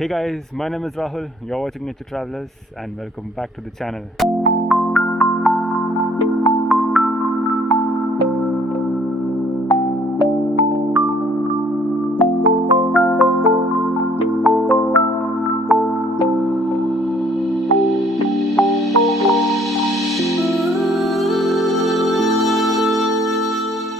Hey guys, my name is Rahul, you're watching Nature Travelers and welcome back to the channel.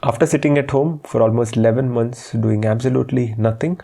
After sitting at home for almost 11 months doing absolutely nothing,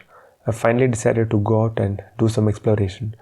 I finally decided to go out and do some exploration.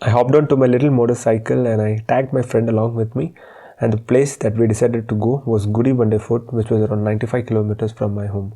I hopped onto my little motorcycle and I tagged my friend along with me, and the place that we decided to go was Gudibande Fort, which was around 95 kilometers from my home.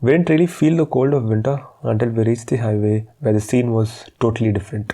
We didn't really feel the cold of winter until we reached the highway, where the scene was totally different.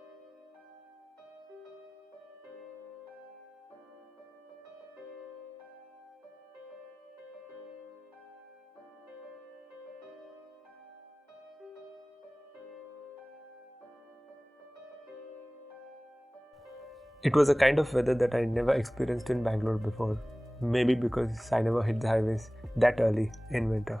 It was a kind of weather that I never experienced in Bangalore before. Maybe because I never hit the highways that early in winter.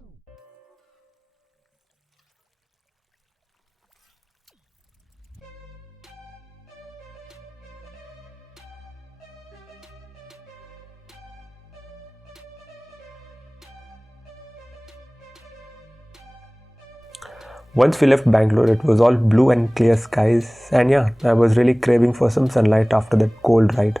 Once we left Bangalore, it was all blue and clear skies, and yeah, I was really craving for some sunlight after that cold ride.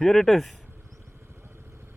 Here it is.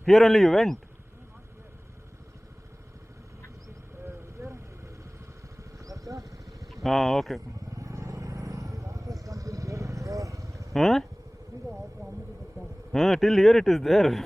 Here only you went. Ah, okay. Huh? Till here it is there.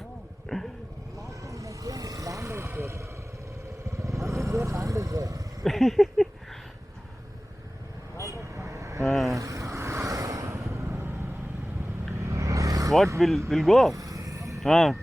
What will go?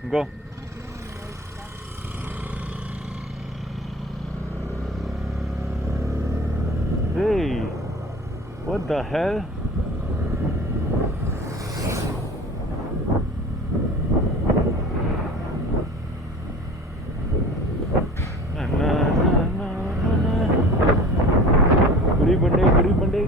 Go. Hey, what the hell?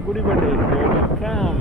Gudibande, here we come.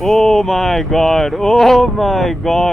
Oh my god,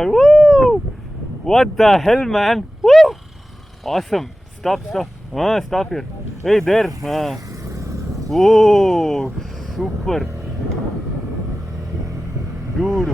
woo! What the hell, man? Woo! Awesome. Stop. Stop here. Hey, there. Oh, super. Dude.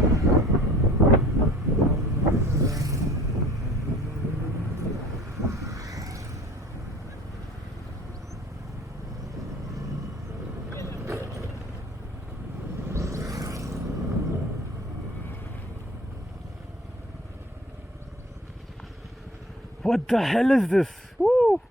What the hell is this? Woo!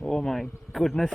Oh my goodness.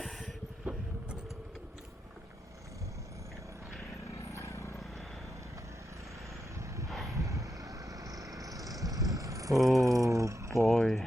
Oh boy.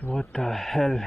What the hell?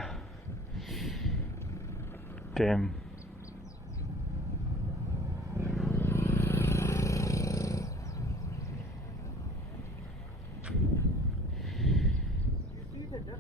Damn.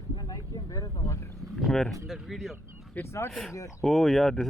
When I came, where is the water? Where? In that video. It's not here. Oh yeah, this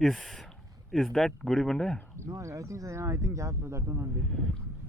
is that Gudibande? No, I think so. Yeah, I think yeah, that one only.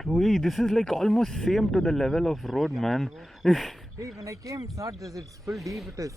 Hey, this is like almost same to the level of road, man. Hey, when I came, it's not this. It's full deep. It is.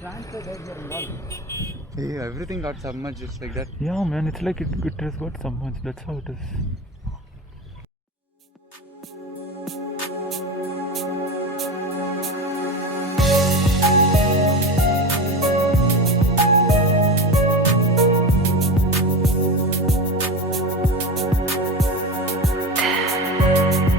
Transfer there and all. Hey, everything got submerged. It's like that. Yeah, man. It's like it has got submerged. That's how it is.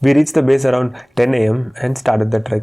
We reached the base around 10 am and started the trek.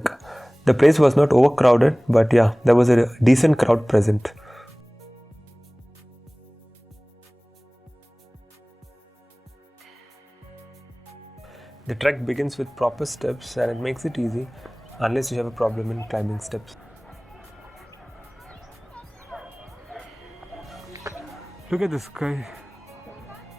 The place was not overcrowded, but yeah, there was a decent crowd present. The trek begins with proper steps and it makes it easy unless you have a problem in climbing steps. Look at the sky.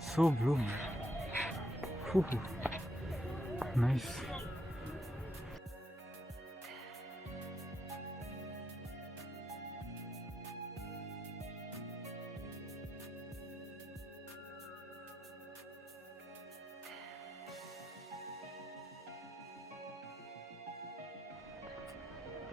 So blue, man. Whew. Nice.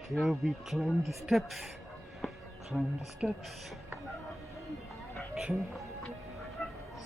Here we climb the steps. Climb the steps. Okay.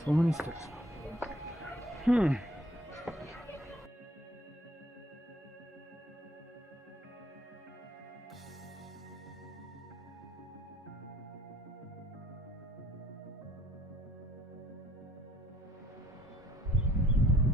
So many steps.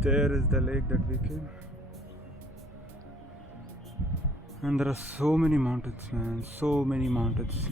There is the lake that we came. And there are so many mountains, man. So many mountains.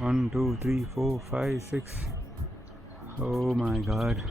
1, 2, 3, 4, 5, 6. Oh my god.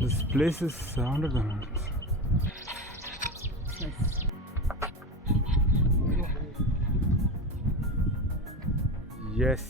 This place is surrounded by mountains. Yes.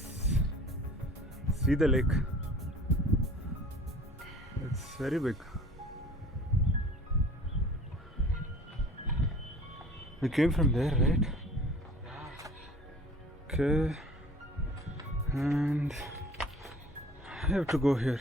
See the lake. It's very big. We came from there, right? Okay. And I have to go here.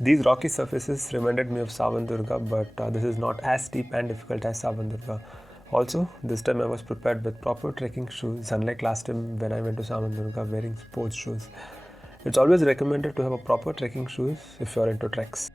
These rocky surfaces reminded me of Savandurga, but this is not as steep and difficult as Savandurga. Also, this time I was prepared with proper trekking shoes, unlike last time when I went to Savandurga wearing sports shoes. It's always recommended to have a proper trekking shoes if you're into treks.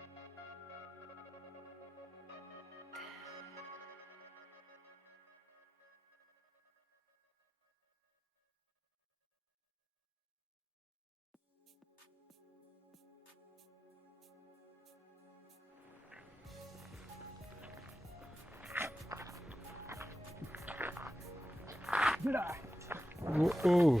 Oh.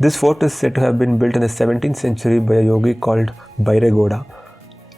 This fort is said to have been built in the 17th century by a yogi called Bairegoda.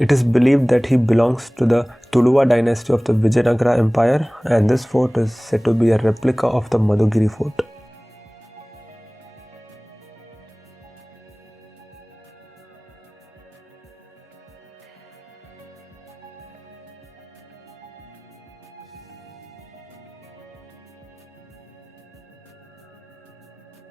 It is believed that he belongs to the Tuluva dynasty of the Vijayanagara Empire, and this fort is said to be a replica of the Madhugiri fort.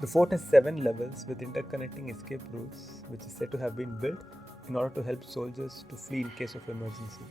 The fort has 7 levels with interconnecting escape routes, which is said to have been built in order to help soldiers to flee in case of emergency.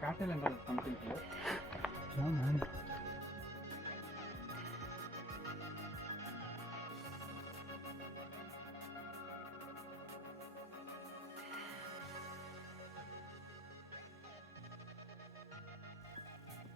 Cattle and all something here. Yeah, man.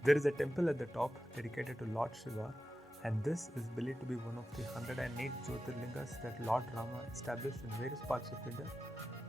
There is a temple at the top dedicated to Lord Shiva, and this is believed to be one of the 108 Jyotirlingas that Lord Rama established in various parts of India,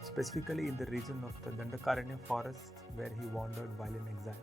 specifically in the region of the Dandakaranya forest where he wandered while in exile.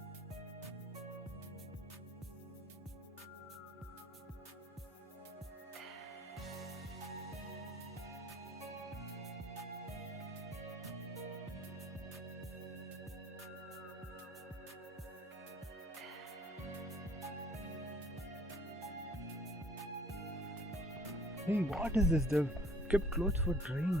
Hey, what is this? They've kept clothes for drying.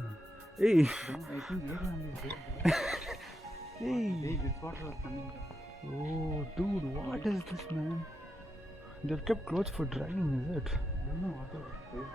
Hey! No, I think everyone is there. Hey, this water was coming. Oh, dude, what is this, man? They've kept clothes for drying, is it? I don't know what was this.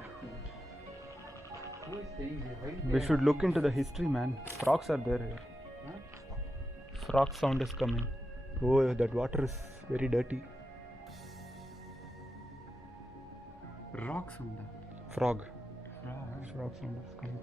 Who is staying here? Why We should look into the history, man. Frogs are there here. Huh? Frog sound is coming. Oh, that water is very dirty. Rocks on that. Frog. Frog sound is coming.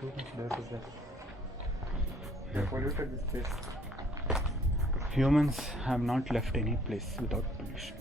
Too much dirt is there. They polluted this place. Humans have not left any place without pollution.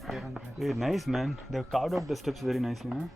Hey, nice, man. They've carved out the steps very nicely, no?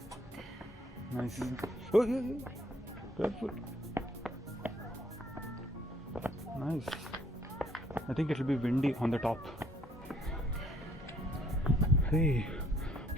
Nice. Oh, yeah. Careful. Nice. I think it'll be windy on the top. Hey,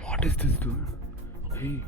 what is this, dude? Hey.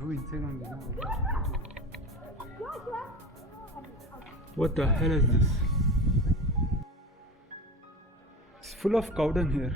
Go inside and get What the hell is this? It's full of cow dung here.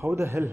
How the hell?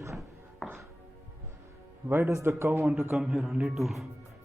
Why does the cow want to come here only to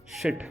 shit?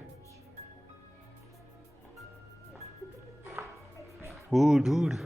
Oh, dude.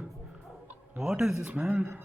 What is this, man?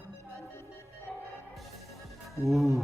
Ooh.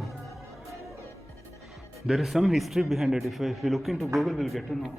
There is some history behind it. If you look into Google, we'll get to know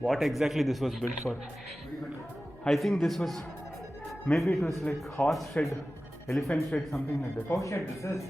what exactly this was built for. I think this was, maybe it was like horse shed, elephant shed, something like that. cow shed, this is.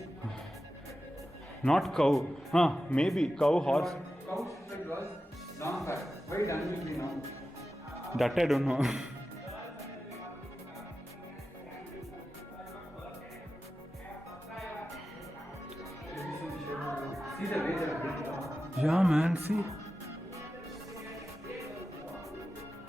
Not cow. Maybe cow, horse. Cow shed was long back. Why it animal be now? That I don't know. See the way they are built up. Yeah, man, see.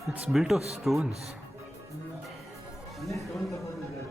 It's built of stones. Only stone support is there.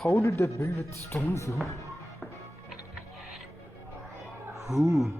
How did they build with stones, dude? Ooh.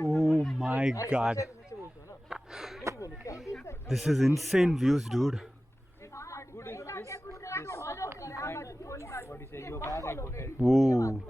Oh my god. This is insane views, dude. Whoa.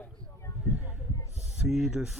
See this.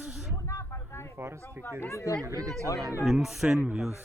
Forest this thing agriculture. Insane views.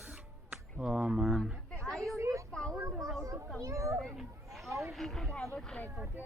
Oh man. I only found how to come here and how we could have a trek, okay?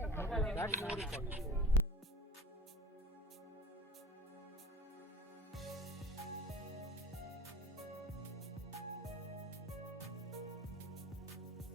That's more important.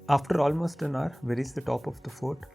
After almost an hour, we reached the top of the fort.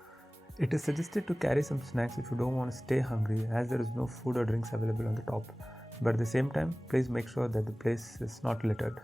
It is suggested to carry some snacks if you don't want to stay hungry, as there is no food or drinks available on the top. But at the same time, please make sure that the place is not littered.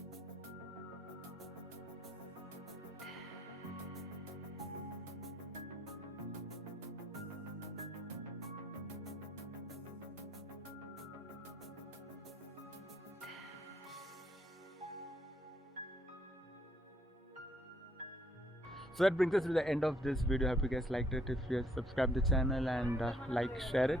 So that brings us to the end of this video. Hope you guys liked it. If you subscribe the channel and like, share it.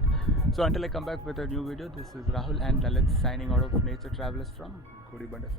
So until I come back with a new video, this is Rahul and Lalit signing out of Nature Travelers from Gudibande.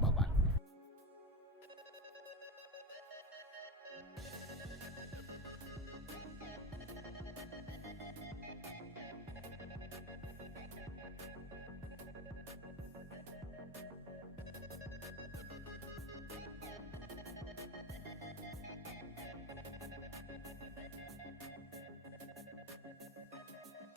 Bye bye.